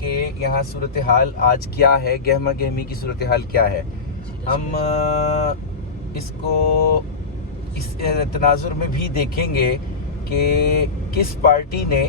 کہ یہاں صورتحال آج کیا ہے، گہما گہمی کی صورتحال کیا ہے. ہم اس کو اس تناظر میں بھی دیکھیں گے کہ کس پارٹی نے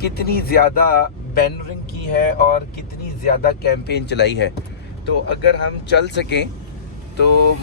کتنی زیادہ بینرنگ کی ہے اور کتنی زیادہ کیمپین چلائی ہے. تو اگر ہم چل سکیں تو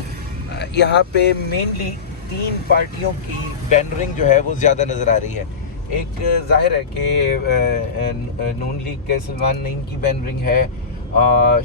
یہاں پہ مینلی 3 پارٹیوں کی بینرنگ جو ہے وہ زیادہ نظر آ رہی ہے. ایک ظاہر ہے کہ نون لیگ کے سلمان نعیم کی بینرنگ ہے،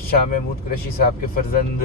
شاہ محمود قریشی صاحب کے فرزند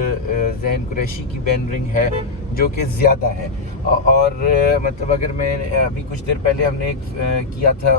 زین قریشی کی بینرنگ ہے جو کہ زیادہ ہے. اور مطلب اگر میں ابھی کچھ دیر پہلے ہم نے ایک کیا تھا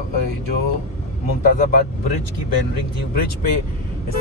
جو ممتاز آباد برج کی بینرنگ تھی، برج پہ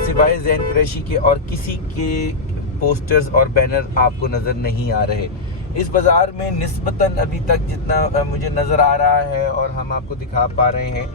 سوائے زین قریشی کے اور کسی کے پوسٹرز اور بینر آپ کو نظر نہیں آ رہے. اس بازار میں نسبتاً ابھی تک جتنا مجھے نظر آ رہا ہے اور ہم آپ کو دکھا پا رہے ہیں،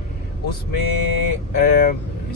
اس میں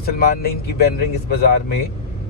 سلمان نعیم کی بینرنگ اس بازار میں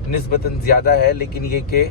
نسبتاً زیادہ ہے. لیکن یہ کہ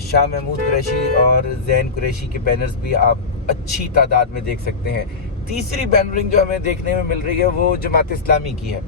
شاہ محمود قریشی اور زین قریشی کے بینرز بھی آپ اچھی تعداد میں دیکھ سکتے ہیں. تیسری بینرنگ جو ہمیں دیکھنے میں مل رہی ہے وہ جماعت اسلامی کی ہے.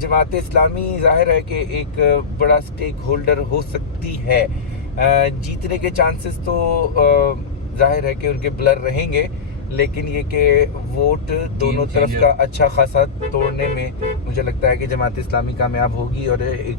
جماعت اسلامی ظاہر ہے کہ ایک بڑا سٹیک ہولڈر ہو سکتی ہے. جیتنے کے چانسز تو ظاہر ہے کہ ان کے بلر رہیں گے، لیکن یہ کہ ووٹ دونوں طرف کا اچھا خاصا توڑنے میں مجھے لگتا ہے کہ جماعت اسلامی کامیاب ہوگی اور ایک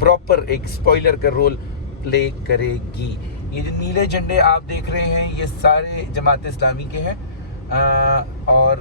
پراپر ایک سپوائلر کا رول پلے کرے گی. یہ جو نیلے جھنڈے آپ دیکھ رہے ہیں یہ سارے جماعت اسلامی کے ہیں، اور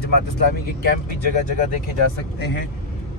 جماعت اسلامی کے کیمپ بھی جگہ جگہ دیکھے جا سکتے ہیں.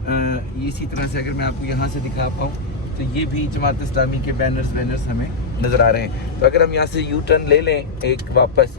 اسی طرح سے اگر میں آپ کو یہاں سے دکھا پاؤں تو یہ بھی جماعت اسلامی کے بینرز ہمیں نظر آ رہے ہیں. تو اگر ہم یہاں سے یو ٹرن لے لیں ایک واپس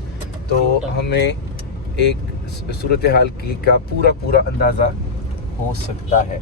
تو ہمیں ایک صورتحال کا پورا اندازہ ہو سکتا ہے.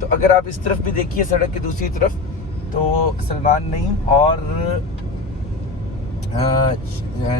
تو اگر آپ اس طرف بھی دیکھیے سڑک کی دوسری طرف تو سلمان نعیم اور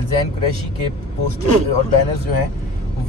زین قریشی کے پوسٹر اور بینرز جو ہیں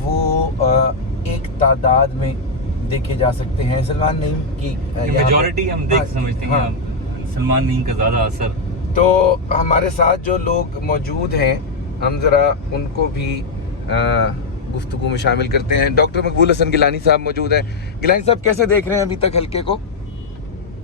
وہ ایک تعداد میں دیکھے جا سکتے ہیں. سلمان نعیم کی میجورٹی ہم دیکھ سمجھتے ہیں سلمان نعیم کا زیادہ اثر. تو ہمارے ساتھ جو لوگ موجود ہیں ہم ذرا ان کو بھی گفتگو میں شامل کرتے ہیں. ڈاکٹر مقبول حسن گیلانی صاحب موجود ہیں. گیلانی صاحب کیسے دیکھ رہے ہیں ابھی تک حلقے کو؟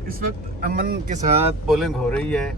اس وقت امن کے ساتھ پولنگ ہو رہی ہے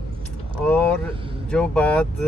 اور جو بات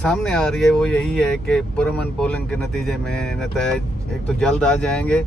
سامنے آ رہی ہے وہ یہی ہے کہ پرامن پولنگ کے نتیجے میں نتائج ایک تو جلد آ جائیں گے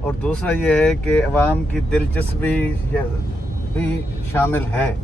اور دوسرا یہ ہے کہ عوام کی دلچسپی بھی شامل ہے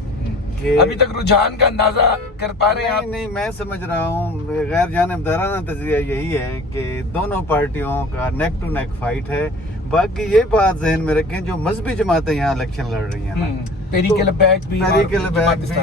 کہ ابھی تک رجحان کا اندازہ کر پا رہے ہیں آپ؟ نہیں، میں سمجھ رہا ہوں غیر جانبدارانہ تجزیہ یہی ہے کہ دونوں پارٹیوں کا نیک ٹو نیک فائٹ ہے. باقی یہ بات ذہن میں رکھیں جو مذہبی جماعتیں یہاں الیکشن لڑ رہی ہیں، تحریک لبیک بھی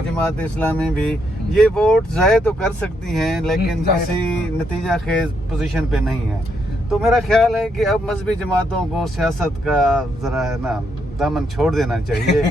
جماعت اسلامی بھی یہ ووٹ ضائع تو کر سکتی ہیں لیکن کسی نتیجہ خیز پوزیشن پہ نہیں ہے. تو میرا خیال ہے کہ اب مذہبی جماعتوں کو سیاست کا ذرا نا دامن چھوڑ دینا چاہیے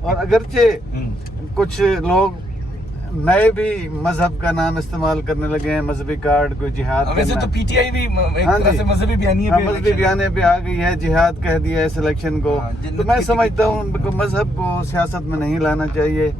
اور اگرچہ کچھ لوگ نئے بھی مذہب کا نام استعمال کرنے لگے ہیں، مذہبی کارڈ کوئی جہاد، ویسے تو پی ٹی آئی بھی ایک طرح سے مذہبی بیانیے پہ آ گئی ہے، جہاد کہہ دیا ہے اس الیکشن کو. تو میں سمجھتا ہوں مذہب کو سیاست میں نہیں لانا چاہیے.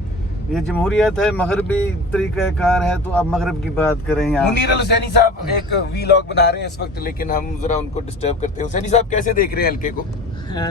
یہ جمہوریت ہے، مغربی طریقہ کار ہے، تو اب مغرب کی بات کریں. یہاں منیر الحسینی صاحب ایک وی لاگ بنا رہے ہیں اس وقت، لیکن ہم ذرا ان کو ڈسٹرب کرتے ہیں. حسینی صاحب کیسے دیکھ رہے ہیں حلقے کو؟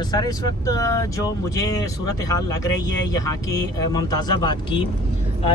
سر اس وقت جو مجھے صورتحال لگ رہی ہے یہاں کی ممتاز آباد کی،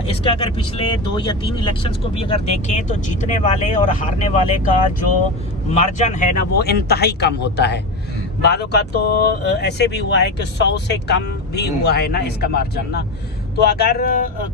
اس کا اگر پچھلے 2 یا 3 الیکشنز کو بھی اگر دیکھیں تو جیتنے والے اور ہارنے والے کا جو مارجن ہے نا وہ انتہائی کم ہوتا ہے. بعض اوقات تو ایسے بھی ہوا ہے کہ 100 سے کم بھی ہوا ہے نا اس کا مارجن نا. تو اگر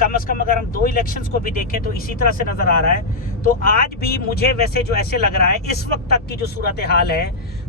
کم از کم اگر ہم 2 الیکشنز کو بھی دیکھیں تو اسی طرح سے نظر آ رہا ہے. تو آج بھی مجھے ویسے جو ایسے لگ رہا ہے اس وقت تک کی جو صورتحال ہے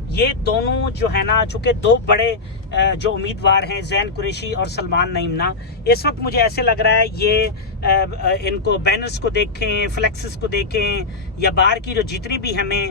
یہ دونوں جو ہے نا، چونکہ 2 بڑے جو امیدوار ہیں زین قریشی اور سلمان نعیم نا، اس وقت مجھے ایسے لگ رہا ہے یہ ان کو بینرز کو دیکھیں، فلیکسز کو دیکھیں یا باہر کی جو جتنی بھی ہمیں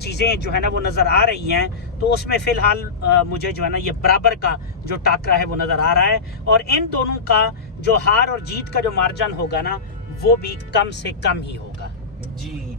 چیزیں جو ہے نا وہ نظر آ رہی ہیں تو اس میں فی الحال مجھے جو ہے نا یہ برابر کا جو ٹاکرا ہے وہ نظر آ رہا ہے. اور ان دونوں کا جو ہار اور جیت کا جو مارجن ہوگا نا وہ بھی کم سے کم ہی ہوگا. جی،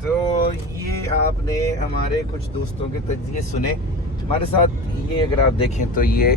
تو یہ آپ نے ہمارے کچھ دوستوں کے تجزیے سنے. ہمارے ساتھ یہ اگر آپ دیکھیں تو یہ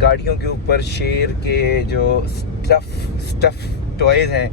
گاڑیوں کے اوپر شیر کے جو سٹف ٹوائز ہیں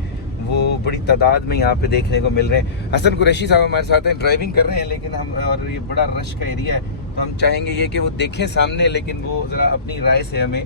وہ بڑی تعداد میں یہاں پہ دیکھنے کو مل رہے ہیں. حسن قریشی صاحب ہمارے ساتھ ہیں، ڈرائیونگ کر رہے ہیں لیکن ہم، اور یہ بڑا رش کا ایریا ہے ہم چاہیں گے یہ کہ وہ دیکھیں سامنے، لیکن وہ ذرا اپنی رائے سے ہمیں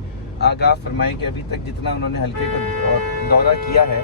آگاہ فرمائیں کہ ابھی تک جتنا انہوں نے حلقے کا دورہ کیا ہے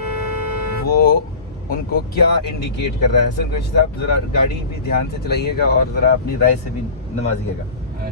وہ ان کو کیا انڈیکیٹ کر رہا ہے۔ حسن قریشی صاحب ذرا گاڑی بھی دھیان سے چلائیے گا اور ذرا اپنی رائے سے بھی نوازیے گا۔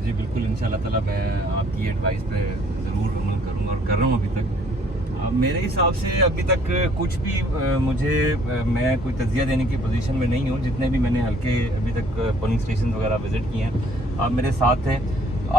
جی بالکل، انشاءاللہ تعالیٰ میں آپ کی ایڈوائس پہ ضرور عمل کروں گا اور کر رہا ہوں ابھی تک۔ میرے حساب سے ابھی تک کچھ بھی میں کوئی تجزیہ دینے کی پوزیشن میں نہیں ہوں۔ جتنے بھی میں نے حلقے ابھی تک پولنگ اسٹیشن وغیرہ وزٹ کیے ہیں، آپ میرے ساتھ ہیں۔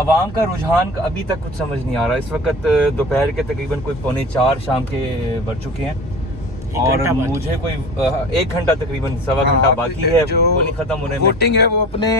عوام کا رجحان ابھی تک کچھ سمجھ نہیں آ رہا۔ اس وقت دوپہر کے تقریباً کوئی 3:45 شام کے بج چکے ہیں اور مجھے کوئی 1 گھنٹہ تقریباً 1.25 گھنٹہ باقی ہے پولنگ ختم ہونے میں۔ ووٹنگ ہے وہ اپنے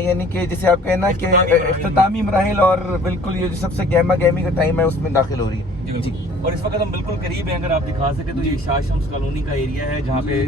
یعنی کہ جسے آپ کہنا کہ اختتامی مراحل اور بالکل یہ جو سب سے گہما گہمی کا ٹائم ہے اس میں داخل ہو رہی ہے جی، اور اس وقت ہم بالکل قریب ہیں۔ اگر آپ دکھا سکیں تو یہ شاہ شمس کالونی کا ایریا ہے جہاں پہ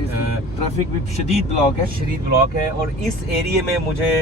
ٹریفک بھی شدید بلاک ہے اور اس ایریے میں مجھے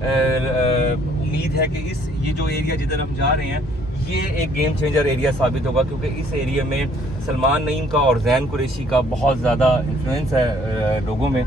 امید ہے کہ یہ جو ایریا جدھر ہم جا رہے ہیں یہ ایک گیم چینجر ایریا ثابت ہوگا، کیونکہ اس ایریا میں سلمان نعیم کا اور زین قریشی کا بہت زیادہ انفلوئنس ہے لوگوں میں۔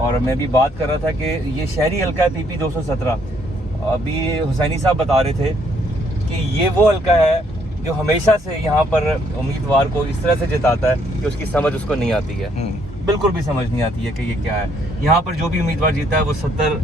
اور میں بھی بات کر رہا تھا کہ یہ شہری حلقہ ہے PP 217۔ ابھی حسینی صاحب بتا رہے تھے کہ یہ وہ حلقہ ہے جو ہمیشہ سے یہاں پر امیدوار کو اس طرح سے جتاتا ہے کہ اس کی سمجھ اس کو نہیں آتی ہے، بالکل بھی سمجھ نہیں آتی ہے کہ یہ کیا ہے۔ یہاں پر جو بھی امیدوار جیتا ہے وہ 70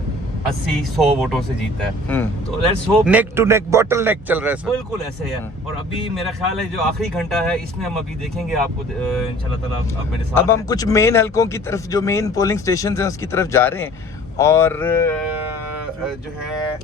80 100 ووٹوں سے جیتا ہے۔ تو let's hope neck to neck battle neck چل رہا ہے بالکل ایسے ہے۔ اور ابھی میرا خیال ہے جو آخری گھنٹہ ہے اس میں ہم ابھی دیکھیں گے آپ کو انشاءاللہ تعالیٰ آپ میرے ساتھ۔ اب ہم کچھ مین حلقوں کی طرف، جو مین پولنگ سٹیشنز ہیں اس کی طرف جا رہے ہیں اور جو ہے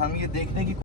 ہم یہ دیکھنے کی